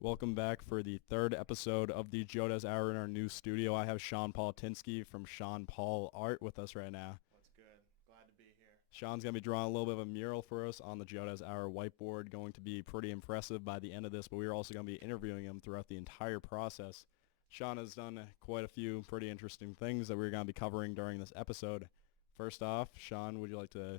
Welcome back for the third episode of the Joe Dez Hour in our new studio. I have Sean.Pol.Art from Sean.Pol.Art with us right now. What's good? Glad to be here. Sean's going to be drawing a little bit of a mural for us on the Joe Dez Hour whiteboard, going to be pretty impressive by the end of this, but we're also going to be interviewing him throughout the entire process. Sean has done quite a few pretty interesting things that we're going to be covering during this episode. First off, Sean, would you like to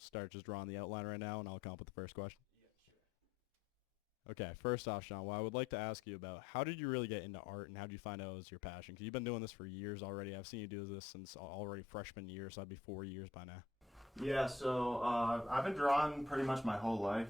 start just drawing the outline right now, and I'll come up with the first question? Yeah, sure. Okay, first off, Sean, well, I would like to ask you about how did you really get into art and how did you find out it was your passion? Because you've been doing this for years already. I've seen you do this since already freshman year, so that'd be 4 years by now. Yeah, so I've been drawing pretty much my whole life.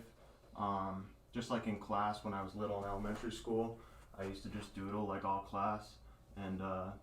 Just like in class when I was little in elementary school, I used to just doodle like all class, and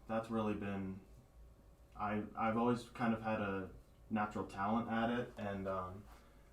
that's really been. I've always kind of had a natural talent at it, and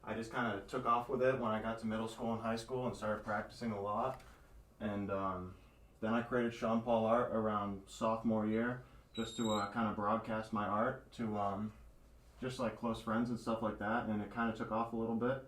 I just kind of took off with it when I got to middle school and high school and started practicing a lot. And then I created Sean.Pol.Art around sophomore year just to kind of broadcast my art to just like close friends and stuff like that. And it kind of took off a little bit.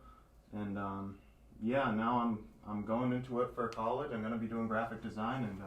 And yeah, now I'm going into it for college. I'm going to be doing graphic design and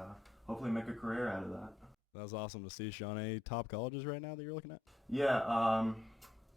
hopefully make a career out of that. That was awesome to see, Sean. Any top colleges right now that you're looking at? Yeah,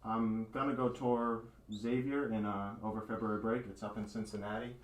I'm gonna go tour Xavier in over February break. It's up in Cincinnati,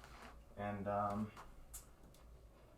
and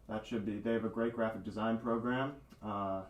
that should be. They have a great graphic design program, so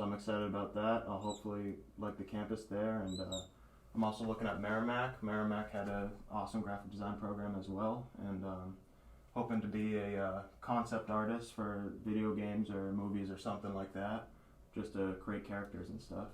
I'm excited about that. I'll hopefully like the campus there, and I'm also looking at Merrimack. Merrimack had an awesome graphic design program as well, and hoping to be a concept artist for video games or movies or something like that, just to create characters and stuff.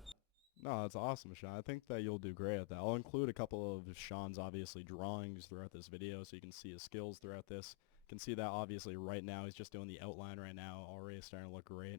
No, that's awesome, Sean. I think that you'll do great at that. I'll include a couple of Sean's obviously drawings throughout this video so you can see his skills throughout this. You can see that obviously right now. He's just doing the outline right now, already starting to look great.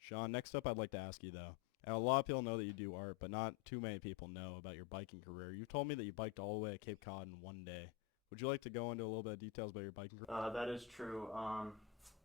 Sean, next up I'd like to ask you though. And a lot of people know that you do art, but not too many people know about your biking career. You told me that you biked all the way to Cape Cod in one day. Would you like to go into a little bit of details about your biking career? That is true.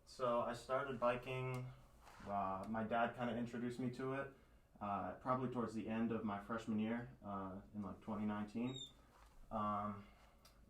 So I started biking. My dad kind of introduced me to it. Probably towards the end of my freshman year in like 2019,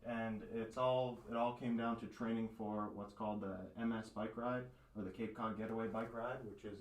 and it all came down to training for what's called the MS bike ride or the Cape Cod Getaway bike ride, which is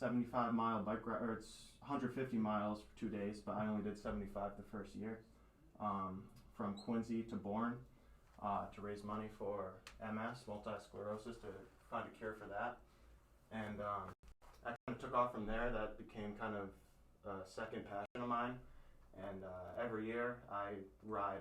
75-mile bike ride, or it's 150 miles for 2 days, but I only did 75 the first year, from Quincy to Bourne, to raise money for MS, multiple sclerosis, to find a cure for that, and I kind of took off from there. That became kind of a second passion of mine. And every year I ride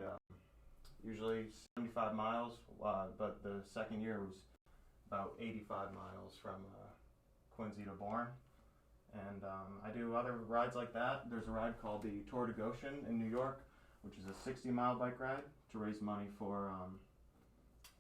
usually 75 miles, but the second year was about 85 miles from Quincy to Bourne. And I do other rides like that. There's a ride called the Tour de Goshen in New York, which is a 60-mile bike ride to raise money for,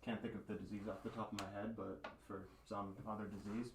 can't think of the disease off the top of my head, but for some other disease.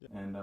Yeah. And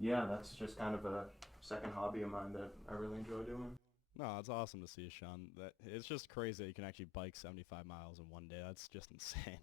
yeah, that's just kind of a second hobby of mine that I really enjoy doing. No, it's awesome to see, Sean. It's just crazy that you can actually bike 75 miles in one day. That's just insane.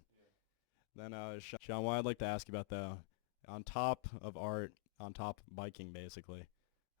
Yeah. Then, Sean, what I'd like to ask you about, though, on top of art, on top biking, basically,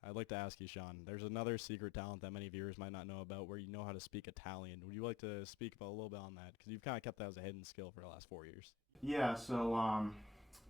I'd like to ask you, Sean, there's another secret talent that many viewers might not know about where you know how to speak Italian. Would you like to speak about a little bit on that? Because you've kind of kept that as a hidden skill for the last 4 years. Yeah, so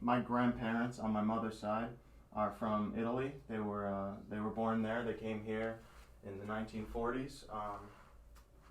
my grandparents on my mother's side are from Italy. They were born there. They came here in the 1940s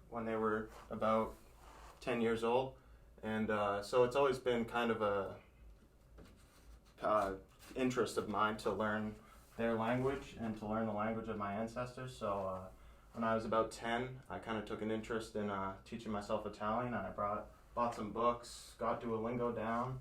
when they were about 10 years old, and so it's always been kind of a interest of mine to learn their language and to learn the language of my ancestors. So when I was about 10, I kind of took an interest in teaching myself Italian. I bought some books, got Duolingo down.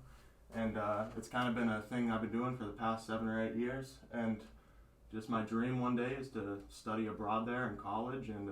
And it's kind of been a thing I've been doing for the past 7 or 8 years. And just my dream one day is to study abroad there in college and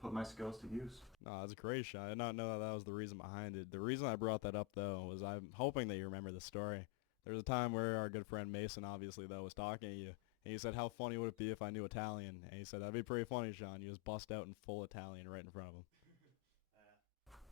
put my skills to use. No, that's great, Sean. I did not know that was the reason behind it. The reason I brought that up, though, was I'm hoping that you remember the story. There was a time where our good friend Mason, obviously, though, was talking to you. And he said, how funny would it be if I knew Italian? And he said, that'd be pretty funny, Sean. You just bust out in full Italian right in front of him.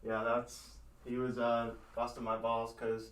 Yeah, he was busting my balls because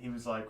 he was like,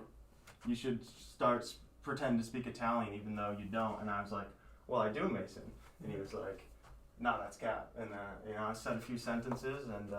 you should start pretend to speak Italian even though you don't. And I was like, well, I do, Mason. And he was like, no, that's cap. And I said a few sentences, and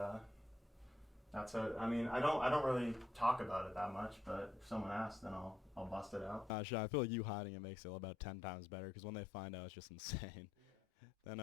I mean, I don't really talk about it that much, but if someone asks, then I'll bust it out. Sean, I feel like you hiding it makes it about 10 times better because when they find out, it's just insane. Then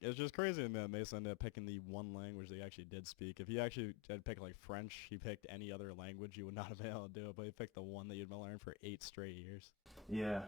it's just crazy that Mason ended up picking the one language that he actually did speak. If he actually had picked like French, he picked any other language, you would not have been able to do it. But he picked the one that you'd been learning for 8 straight years. Yeah.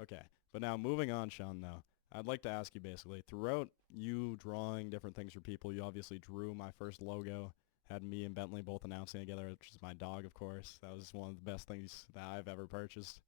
Okay, but now moving on, Sean. Though I'd like to ask you basically throughout you drawing different things for people, you obviously drew my first logo. Had me and Bentley both announcing together, which is my dog, of course. That was one of the best things that I've ever purchased.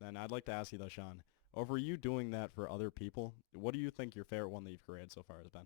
Then I'd like to ask you though, Sean, over you doing that for other people, what do you think your favorite one that you've created so far has been?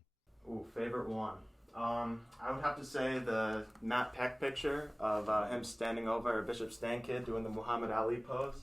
Ooh, favorite one. I would have to say the Matt Peck picture of him standing over a Bishop Stan kid doing the Muhammad Ali pose.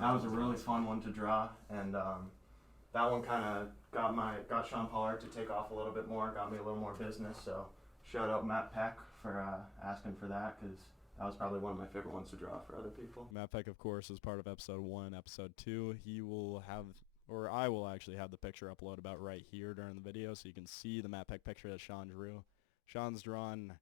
That was a really fun one to draw, and that one kind of got Sean.Pol.Art to take off a little bit more, got me a little more business. So shout out Matt Peck for asking for that, because that was probably one of my favorite ones to draw for other people. Matt Peck, of course, is part of episode 1. Episode 2, he will have, or I will actually have the picture upload about right here during the video, so you can see the Matt Peck picture that Sean drew. Sean's drawn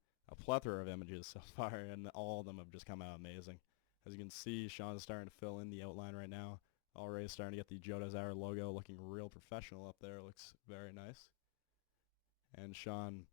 a plethora of images so far, and all of them have just come out amazing. As you can see, Sean's starting to fill in the outline right now. Already starting to get the Joe Dez Hour logo looking real professional up there. Looks very nice. And Sean,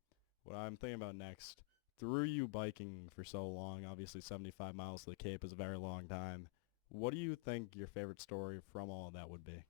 what I'm thinking about next, through you biking for so long, obviously 75 miles to the Cape is a very long time. What do you think your favorite story from all of that would be?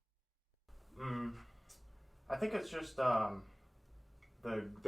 I think it's just the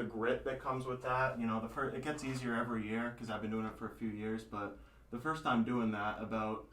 grit that comes with that. You know, it gets easier every year because I've been doing it for a few years. But the first time doing that, about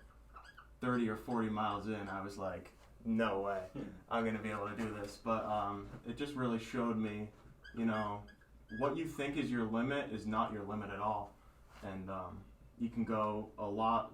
30 or 40 miles in, I was like, no way, I'm gonna be able to do this. But it just really showed me, you know, what you think is your limit is not your limit at all, and you can go a lot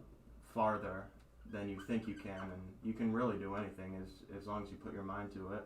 farther than you think you can, and you can really do anything as long as you put your mind to it.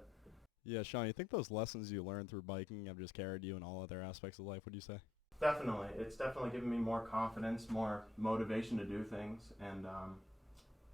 Yeah, Sean, you think those lessons you learned through biking have just carried you in all other aspects of life, would you say? Definitely. It's definitely given me more confidence, more motivation to do things, and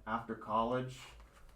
after college,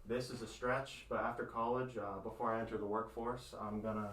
this is a stretch, but after college, before I enter the workforce, I'm gonna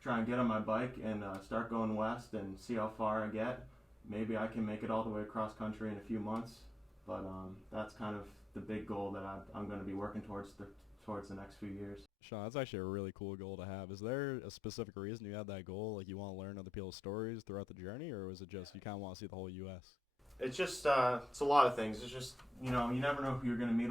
try and get on my bike and start going west and see how far I get. Maybe I can make it all the way across country in a few months, but that's kind of the big goal that I'm going to be working towards the next few years. Sean, that's actually a really cool goal to have. Is there a specific reason you had that goal? Like you want to learn other people's stories throughout the journey, or was it just you kind of want to see the whole U.S.? It's just, it's a lot of things. It's just, you know, you never know who you're going to meet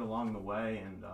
along the way, and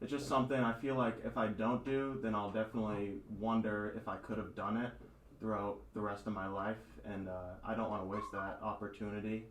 it's just something I feel like if I don't do, then I'll definitely wonder if I could have done it throughout the rest of my life, and I don't want to waste that opportunity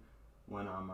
when I'm,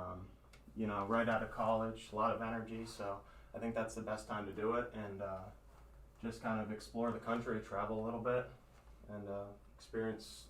you know, right out of college, a lot of energy, so I think that's the best time to do it, and just kind of explore the country, travel a little bit, and experience.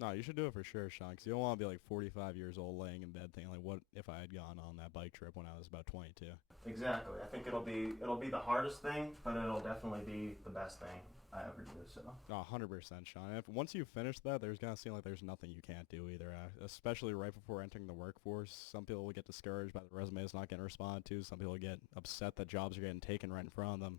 No, you should do it for sure, Sean, because you don't want to be like 45 years old laying in bed thinking, like, what if I had gone on that bike trip when I was about 22? Exactly. I think it'll be the hardest thing, but it'll definitely be the best thing I ever do. So. Oh, 100%, Sean. Once you finish that, there's going to seem like there's nothing you can't do either, especially right before entering the workforce. Some people will get discouraged by the resumes not getting responded to. Some people get upset that jobs are getting taken right in front of them.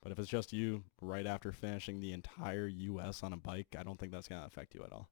But if it's just you right after finishing the entire U.S. on a bike, I don't think that's going to affect you at all.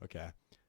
Okay,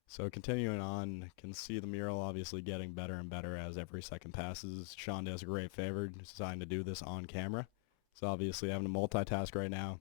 so continuing on, can see the mural obviously getting better and better as every second passes. Sean does a great favor deciding to do this on camera. So obviously having to multitask right now.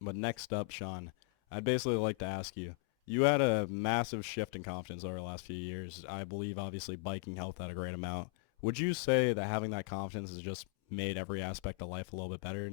But next up, Sean, I'd basically like to ask you, you had a massive shift in confidence over the last few years. I believe obviously biking helped that a great amount. Would you say that having that confidence has just made every aspect of life a little bit better?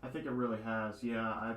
I think it really has, yeah.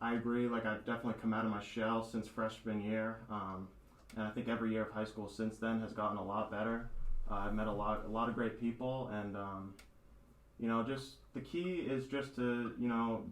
I agree. Like I've definitely come out of my shell since freshman year, and I think every year of high school since then has gotten a lot better. I've met a lot of great people, and you know, just the key is just to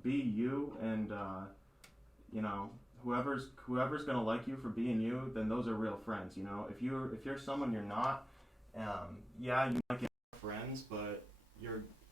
be you, and you know, whoever's gonna like you for being you, then those are real friends. You know, if you're someone you're not, yeah, you might get friends, but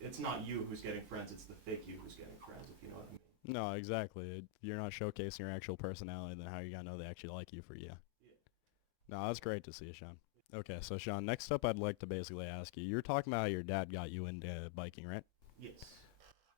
it's not you who's getting friends; it's the fake you who's getting friends. If you know what I mean. No, exactly. If you're not showcasing your actual personality, then how are you going to know they actually like you for you? Yeah. No, that's great to see, Sean. Okay, so Sean, next up I'd like to basically ask you, you're talking about how your dad got you into biking, right? Yes.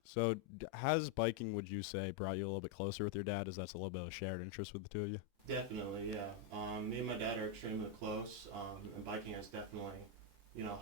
So has biking, would you say, brought you a little bit closer with your dad? Is that a little bit of a shared interest with the two of you? Definitely, yeah. Me and my dad are extremely close, and biking has definitely,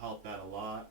helped that a lot.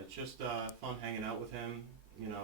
It's just fun hanging out with him,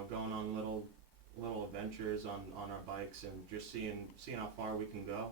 going on little adventures on our bikes and just seeing how far we can go.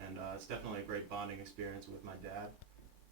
And it's definitely a great bonding experience with my dad.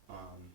Um,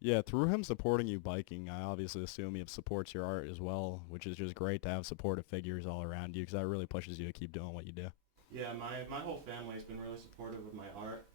Yeah, through him supporting you biking, I obviously assume he supports your art as well, which is just great to have supportive figures all around you because that really pushes you to keep doing what you do. yeah, my whole family has been really supportive of my art,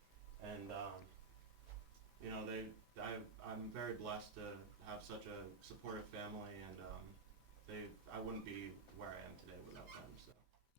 and you know they I'm very blessed to have such a supportive family, and I wouldn't be where I am today without them. So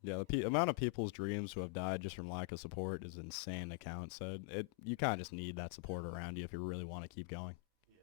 Yeah, the amount of people's dreams who have died just from lack of support is insane to count. So you kind of just need that support around you if you really want to keep going. yeah,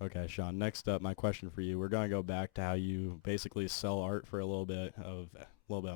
definitely. Okay, Sean. Next up, my question for you. We're gonna go back to how you basically sell art for a little bit of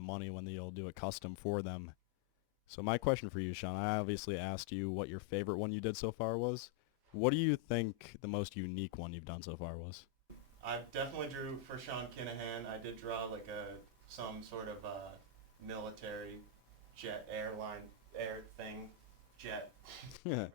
money when you'll do a custom for them. So my question for you, Sean, I obviously asked you what your favorite one you did so far was. What do you think the most unique one you've done so far was? I definitely drew for Sean Kinahan. I did draw like some sort of military jet airline air thing jet. Yeah.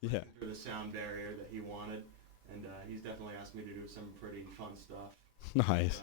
Yeah. Breaking through the sound barrier that he wanted, and he's definitely asked me to do some pretty fun stuff. And Nice.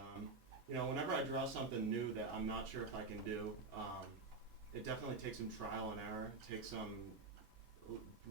whenever I draw something new that I'm not sure if I can do, it definitely takes some trial and error. It takes some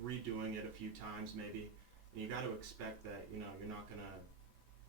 redoing it a few times maybe, and you got to expect that you're not gonna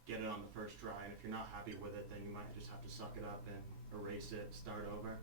get it on the first try, and if you're not happy with it, then you might just have to suck it up and erase it, start over.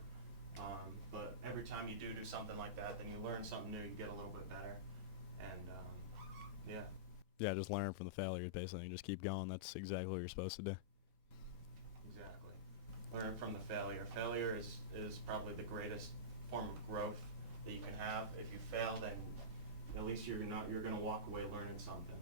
But every time you do something like that, then you learn something new, you get a little bit better, and yeah, Yeah, just learn from the failures basically and just keep going. That's exactly what you're supposed to do. exactly. Learn from the failure. Failure is probably the greatest form of growth that you can have. If you fail, then at least you're gonna walk away learning something.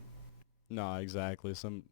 No, exactly. Some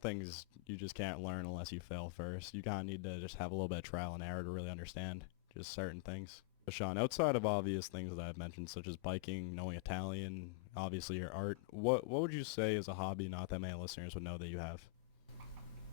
things you just can't learn unless you fail first. You kind of need to just have a little bit of trial and error to really understand just certain things. So Sean, outside of obvious things that I've mentioned, such as biking, knowing Italian, obviously your art, what would you say is a hobby not that many listeners would know that you have?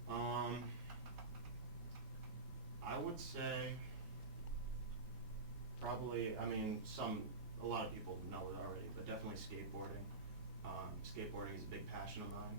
Um, I would say probably. I mean, a lot of people know it already, but definitely skateboarding. Skateboarding is a big passion of mine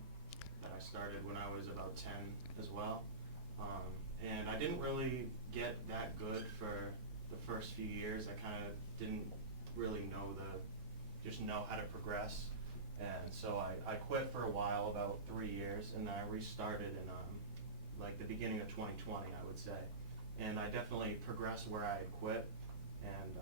that I started when I was about 10 as well. And I didn't really get that good for the first few years. I kind of didn't really just know how to progress. And so I quit for a while, about 3 years, and then I restarted in like the beginning of 2020, I would say. And I definitely progressed where I had quit. And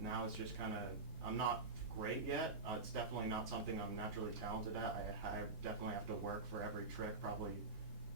now it's just kind of, I'm not great yet. It's definitely not something I'm naturally talented at. I definitely have to work for every trick, probably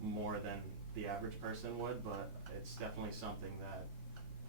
more than the average person would, but it's definitely something that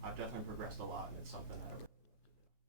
I've definitely progressed a lot, and it's something that I really.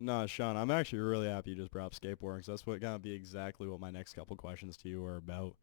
No, Sean, I'm actually really happy you just brought up skateboarding because that's what gonna be exactly what my next couple questions to you are about.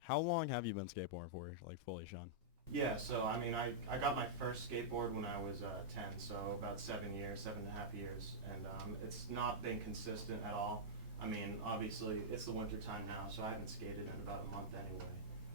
How long have you been skateboarding for, like fully, Sean? Yeah, so I mean, I got my first skateboard when I was 10, so about 7 years, 7.5 years, and it's not been consistent at all. I mean, obviously, it's the winter time now, so I haven't skated in about a month anyway,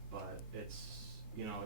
but it's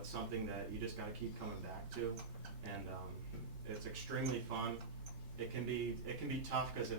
something that you just got to keep coming back to, and it's extremely fun. It can be tough because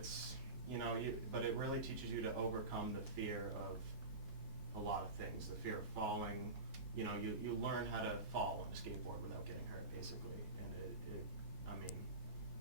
but it really teaches you to overcome the fear of a lot of things, the fear of falling. You learn how to fall on a skateboard without getting hurt, basically, and I mean,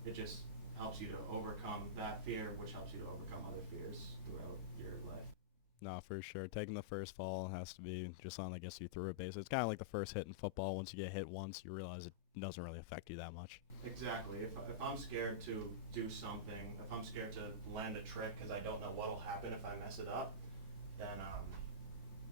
it just helps you to overcome that fear, which helps you to overcome other fears throughout your life. No, for sure. Taking the first fall has to be just on, I guess you threw it basically. It's kind of like the first hit in football. Once you get hit once, you realize it doesn't really affect you that much. Exactly. If I'm scared to do something, if I'm scared to land a trick because I don't know what'll happen if I mess it up, then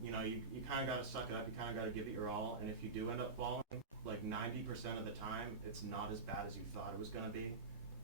you kind of got to suck it up. You kind of got to give it your all. And if you do end up falling, like 90% of the time, it's not as bad as you thought it was going to be.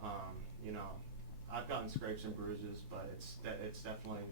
Um, you know, I've gotten scrapes and bruises, but it's definitely,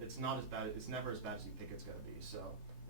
it's not as bad. It's never as bad as you think it's going to be. So,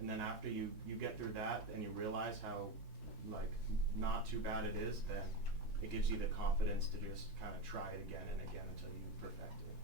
and then after you get through that and you realize how, like, not too bad it is, then it gives you the confidence to just kind of try it again and again until you perfect it.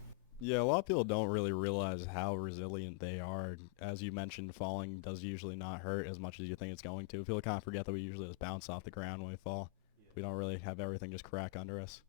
Yeah, a lot of people don't really realize how resilient they are. As you mentioned, falling does usually not hurt as much as you think it's going to. People kind of forget that we usually just bounce off the ground when we fall. We don't really have everything just crack under us.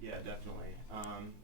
Yeah, definitely.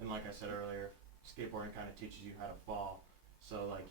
And like I said earlier, skateboarding kind of teaches you how to fall. So like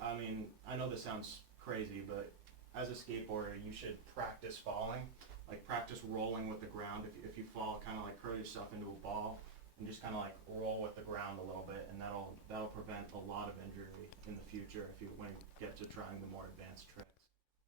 I mean, I know this sounds crazy, but as a skateboarder, you should practice falling, like practice rolling with the ground. If you fall, kind of like curl yourself into a ball and just kind of like roll with the ground a little bit, and that'll prevent a lot of injury in the future if you when you get to trying the more advanced tricks.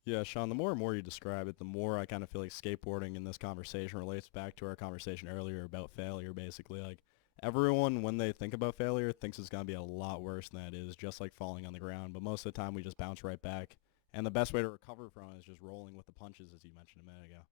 Yeah, Sean, the more and more you describe it, the more I kind of feel like skateboarding in this conversation relates back to our conversation earlier about failure, basically. Like, everyone, when they think about failure, thinks it's going to be a lot worse than that is, just like falling on the ground. But most of the time, we just bounce right back. And the best way to recover from it is just rolling with the punches, as you mentioned a minute ago.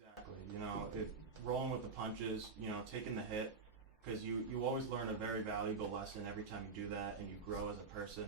Exactly. Rolling with the punches, taking the hit, because you always learn a very valuable lesson every time you do that, and you grow as a person.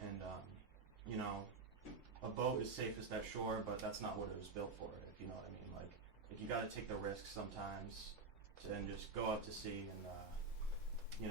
And you know, a boat is safest at shore, but that's not what it was built for. If you know what I mean, like you got to take the risks sometimes, and just go out to sea, and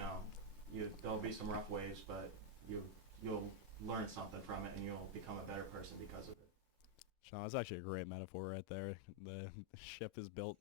there'll be some rough waves, but you'll learn something from it, and you'll become a better person because of it. Sean, that's actually a great metaphor right there. The ship is built,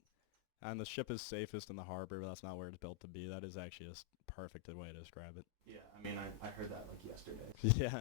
and the ship is safest in the harbor, but that's not where it's built to be. That is actually a perfect way to describe it. Yeah, I mean, I heard that like yesterday. Yeah.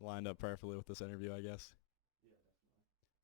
Lined up perfectly with this interview, I guess.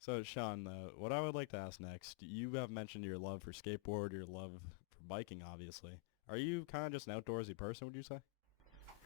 So, Sean, what I would like to ask next, you have mentioned your love for skateboard, your love for biking, obviously. Are you kind of just an outdoorsy person, would you say?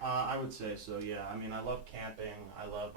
I would say so. Yeah. I mean, I love camping. I love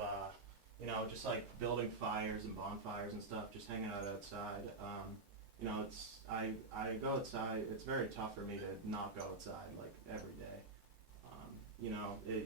just like building fires and bonfires and stuff. Just hanging out outside. I go outside. It's very tough for me to not go outside like every day.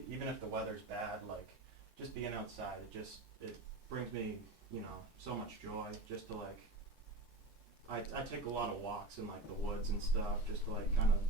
Even if the weather's bad, like just being outside, it brings me so much joy. Just to like I take a lot of walks in like the woods and stuff, just to like kind of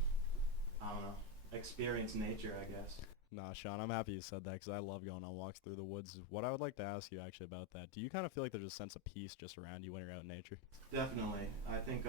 I don't know experience nature, I guess. Nah, Sean, I'm happy you said that because I love going on walks through the woods. What I would like to ask you actually about that, do you kind of feel like there's a sense of peace just around you when you're out in nature? Definitely. I think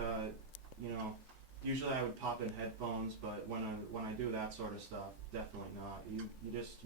usually I would pop in headphones, but when I do that sort of stuff, definitely not. You just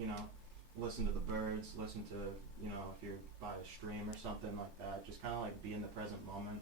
listen to the birds, listen to if you're by a stream or something like that, just kind of like be in the present moment,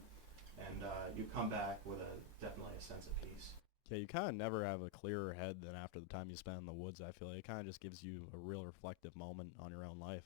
and you come back with definitely a sense of peace. Yeah, you kind of never have a clearer head than after the time you spend in the woods, I feel like. It kind of just gives you a real reflective moment on your own life.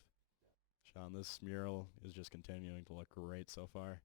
Sean, this mural is just continuing to look great so far.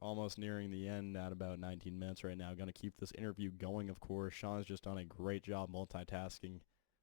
Almost nearing the end at about 19 minutes right now. Going to keep this interview going, of course. Sean has just done a great job multitasking.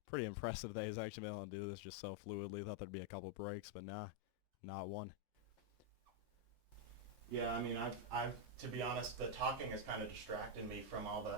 Pretty impressive that he's actually been able to do this just so fluidly. Thought there'd be a couple breaks, but nah, not one. Yeah, I mean, I've to be honest, the talking has kind of distracted me from all the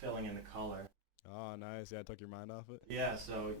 filling in the color. Oh, nice. Yeah, I took your mind off it. Yeah, so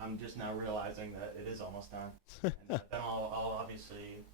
I'm just now realizing that it is almost done, and then I'll obviously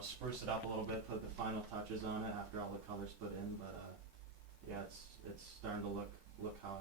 spruce it up a little bit, put the final touches on it after all the colors put in. But yeah, it's starting to look how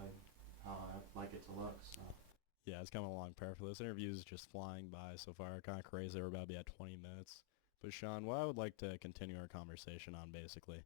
I like it to look. So. Yeah, it's coming along perfectly. This interview is just flying by so far. Kind of crazy. We're about to be at 20 minutes. But Sean, what I would like to continue our conversation on basically,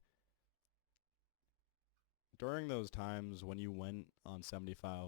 during those times when you went on 75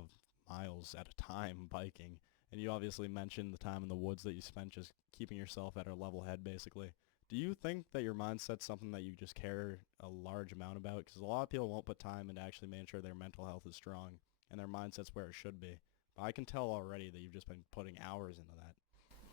miles at a time biking, and you obviously mentioned the time in the woods that you spent just keeping yourself at a level head basically, do you think that your mindset's something that you just care a large amount about? Because a lot of people won't put time into actually making sure their mental health is strong and their mindset's where it should be. But I can tell already that you've just been putting hours into that.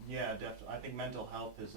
Yeah, definitely. I think mental health is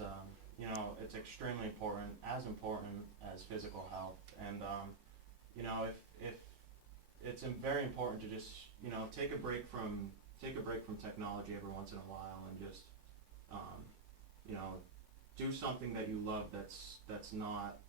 it's extremely important, as important as physical health, and if it's very important to just take a break from technology every once in a while, and just you know do something that you love that's not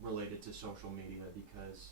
related to social media, because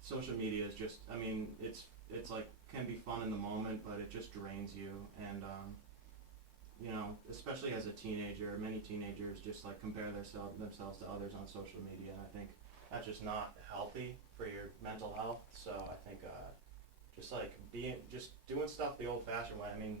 social media is just, I mean, it's like can be fun in the moment, but it just drains you. And especially as a teenager, many teenagers just like compare themselves to others on social media, and I think that's just not healthy for your mental health. So I think just doing stuff the old-fashioned way. I mean,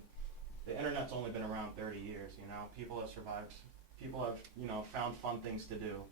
the internet's only been around 30 years. People have survived. People have found fun things to do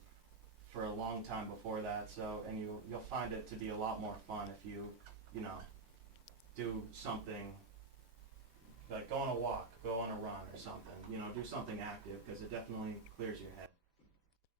for a long time before that. So, and you'll find it to be a lot more fun if you do something like go on a walk, go on a run or something. Do something active because it definitely clears your head.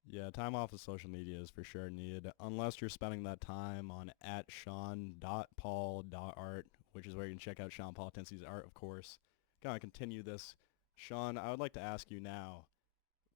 Yeah, time off of social media is for sure needed, unless you're spending that time on at Sean.Pol.Art, which is where you can check out Sean-Pol.Art art, of course. Gotta continue this. Sean, I would like to ask you now,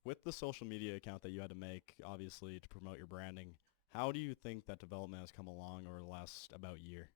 with the social media account that you had to make, obviously, to promote your branding, how do you think that development has come along over the last about year?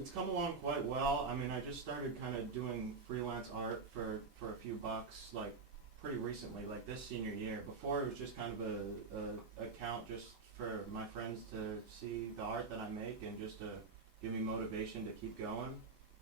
It's come along quite well. I mean, I just started kind of doing freelance art for a few bucks, like pretty recently, like this senior year. Before it was just kind of a account just for my friends to see the art that I make and just to give me motivation to keep going.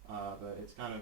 But it's kind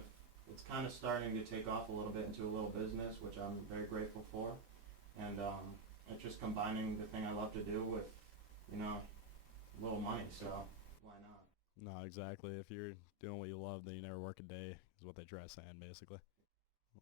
of starting to take off a little bit into a little business, which I'm very grateful for. And it's just combining the thing I love to do with, a little money. So why not? No, exactly. If you're doing what you love, then you never work a day, is what they try saying, basically.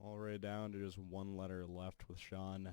All the way down to just one letter left with Sean.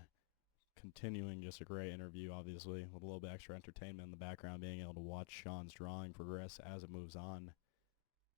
Continuing just a great interview, obviously, with a little bit extra entertainment in the background, being able to watch Sean's drawing progress as it moves on.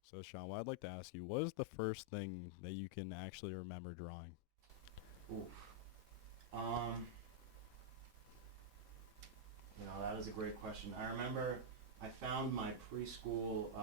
So, Sean, what I'd like to ask you, what is the first thing that you can actually remember drawing? Oof. That is a great question. I remember I found my preschool,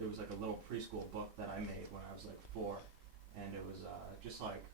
it was like a little preschool book that I made when I was like 4. And it was just like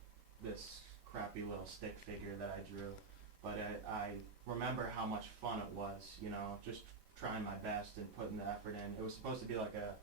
this crappy little stick figure that I drew. But I remember how much fun it was, just trying my best and putting the effort in. It was supposed to be like a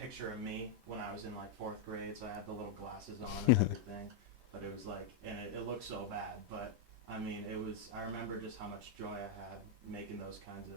picture of me when I was in like 4th grade, so I had the little glasses on and everything. But it was like, and it looked so bad, but I mean, I remember just how much joy I had making those kinds of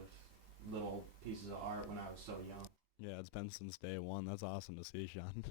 little pieces of art when I was so young. Yeah, it's been since day one. That's awesome to see, Sean.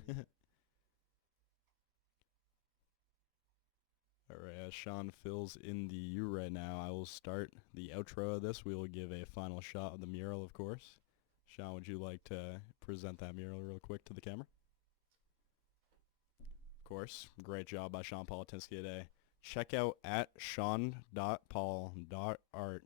All right, as Sean fills in the U right now, I will start the outro of this. We will give a final shot of the mural, of course. Sean, would you like to present that mural real quick to the camera? Of course, great job by Sean.Pol.Art today. Check out at Sean.Pol.Art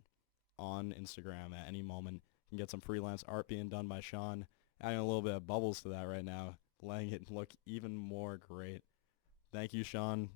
on Instagram at any moment. You can get some freelance art being done by Sean, adding a little bit of bubbles to that right now, letting it look even more great. Thank you, Sean,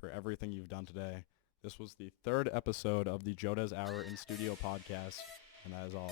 for everything you've done today. This was the 3rd episode of the Joe Dez Hour in Studio podcast, and that is all.